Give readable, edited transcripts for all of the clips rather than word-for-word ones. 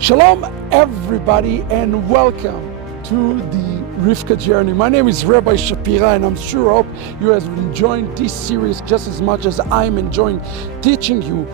Shalom everybody and welcome to the Rivkah journey. My name is Rabbi Shapira and I'm sure hope you have enjoyed this series just as much as I'm enjoying teaching you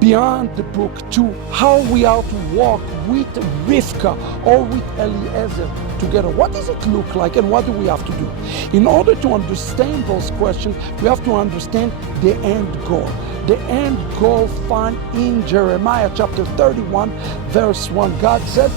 beyond the book to how we are to walk with Rivkah or with Eliezer together. What does it look like and what do we have to do? In order to understand those questions, we have to understand the end goal. The end goal found in Jeremiah chapter 31 verse 1. God says,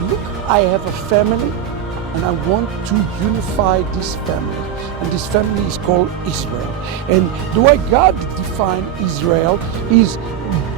look, I have a family and I want to unify this family. And this family is called Israel. And the way God defined Israel is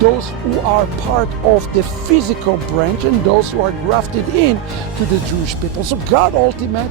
those who are part of the physical branch and those who are grafted in to the Jewish people. So God's ultimate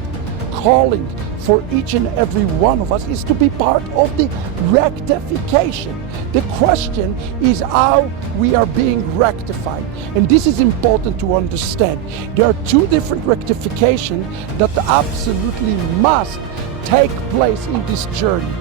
calling for each and every one of us is to be part of the rectification. The question is how we are being rectified. And this is important to understand. There are two different rectifications that absolutely must take place in this journey.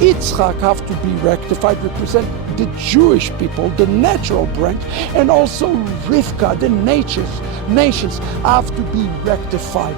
Itzhak have to be rectified, represent the Jewish people, the natural branch, and also Rivkah, the nations have to be rectified.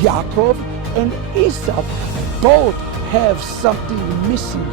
Yaakov and Esau both have something missing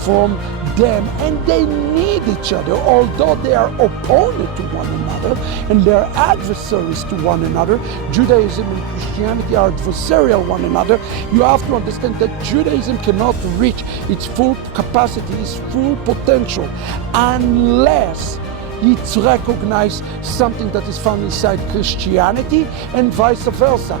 from them and they need each other, although they are opponents to one another and they are adversaries to one another. Judaism and Christianity are adversarial one another. You have to understand that Judaism cannot reach its full capacity, its full potential, unless it recognizes something that is found inside Christianity and vice versa.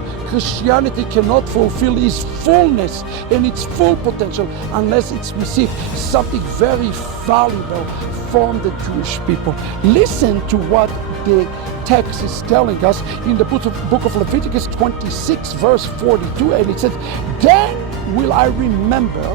Christianity cannot fulfill its fullness and its full potential unless it's received something very valuable from the Jewish people. Listen to what the text is telling us in the book of Leviticus 26 verse 42, and it says, then will I remember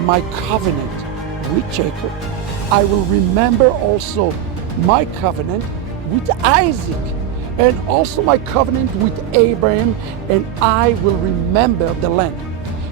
my covenant with Jacob. I will remember also my covenant with Isaac and also my covenant with Abraham, and I will remember the land.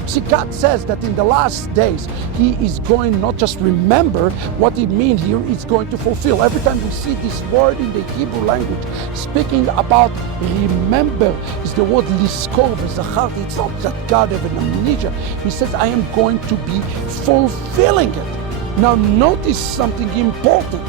See, God says that in the last days He is going not just remember, what it means here is going to fulfill. Every time we see this word in the Hebrew language speaking about remember, is the word liskor v'zacharti. It's not that God have an amnesia. He says, I am going to be fulfilling it. Now notice something important.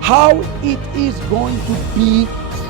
How it is going to be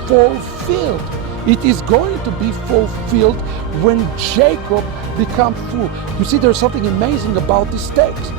fulfilled. It is going to be fulfilled when Jacob becomes full. You see, there's something amazing about this text.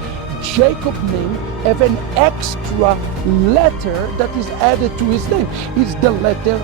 Jacob's name have an extra letter that is added to his name. It's the letter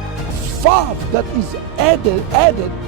Vav that is added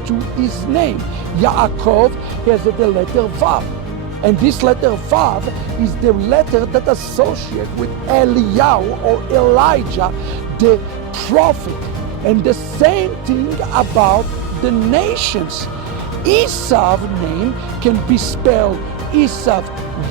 to his name. Yaakov has the letter Vav. And this letter Vav is the letter that associates with Eliyahu or Elijah, the prophet. And the same thing about the nations. Esau's name can be spelled Esau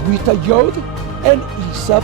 with a Yod and Esau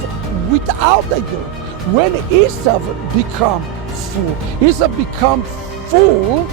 without a Yod. When Esau becomes full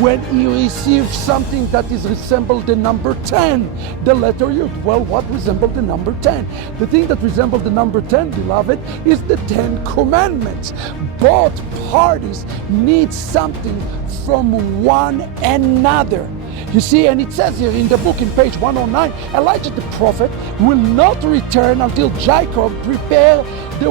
when he receives something that is resembled the number 10, the letter Yud. Well, what resembled the number 10? The thing that resembled the number 10, beloved, is the 10 commandments. Both parties need something from one another. You see, and it says here in the book in page 109, Elijah the prophet will not return until Jacob prepare the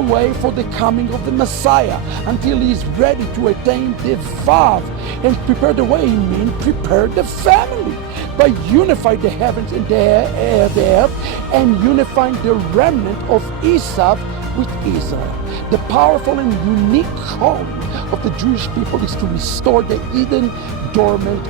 way for the coming of the Messiah, until he is ready to attain the Vav. And prepare the way, he means prepare the family by unifying the heavens and the earth and unifying the remnant of Esau with Israel. The powerful and unique calling of the Jewish people is to restore the Eden dormant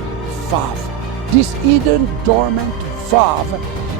Vav. This Eden dormant Vav,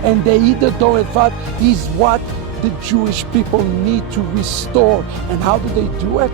and the Eden dormant Vav is what the Jewish people need to restore. And how do they do it?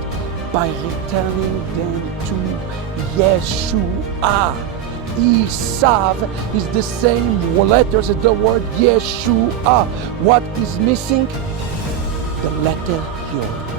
By returning them to Yeshua. Esav is the same letters as the word Yeshua. What is missing? The letter Yod.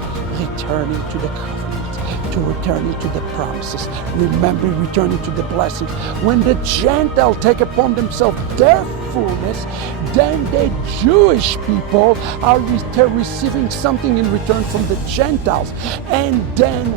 Returning to the covenant, to returning to the promises, remembering, returning to the blessings. When the Gentiles take upon themselves their fullness, then the Jewish people are receiving something in return from the Gentiles. And then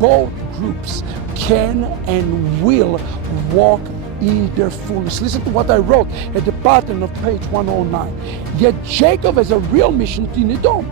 both groups can and will walk in their fullness. Listen to what I wrote at the bottom of page 109. Yet Jacob has a real mission in Edom.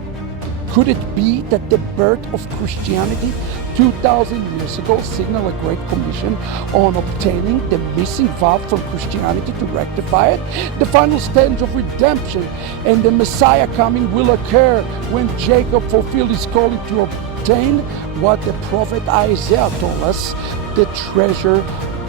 Could it be that the birth of Christianity 2,000 years ago signaled a great commission on obtaining the missing valve from Christianity to rectify it? The final stage of redemption and the Messiah coming will occur when Jacob fulfilled his calling to obtain what the prophet Isaiah told us, the treasure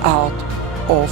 out of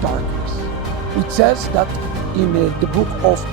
darkness. It says that in the book of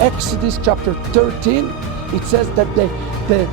Exodus chapter 13, it says that the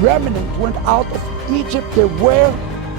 remnant went out of Egypt. They were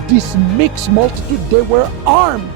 this mixed multitude. They were armed.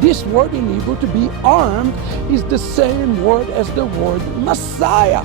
This word in Hebrew, to be armed, is the same word as the word Messiah.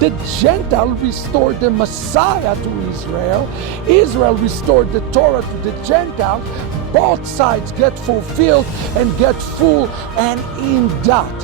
The Gentile restored the Messiah to Israel. Israel restored the Torah to the Gentiles. Both sides get fulfilled and get full, and in that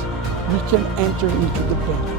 we can enter into the banquet.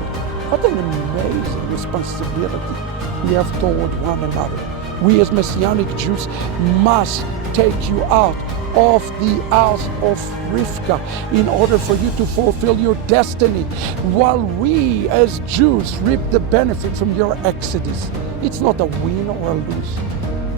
What an amazing responsibility we have toward one another. We as Messianic Jews must take you out of the house of Rivkah in order for you to fulfill your destiny, while we as Jews reap the benefit from your exodus. It's not a win or a lose.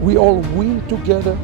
We all win together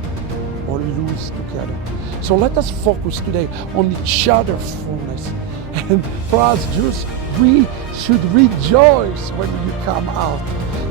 or lose together. So let us focus today on each other's fullness. And for us Jews, we should rejoice when you come out.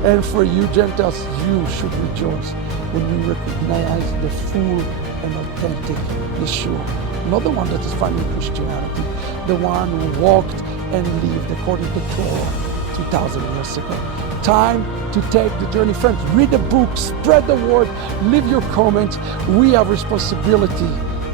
And for you Gentiles, you should rejoice when you recognize the full and authentic Yeshua. Not the one that is found in Christianity, the one who walked and lived according to Torah 2,000 years ago. Time to take the journey. Friends, read the book, spread the word, leave your comments. We have responsibility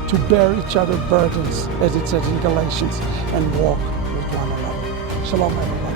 to bear each other's burdens, as it says in Galatians, and walk with one another. Shalom, everyone.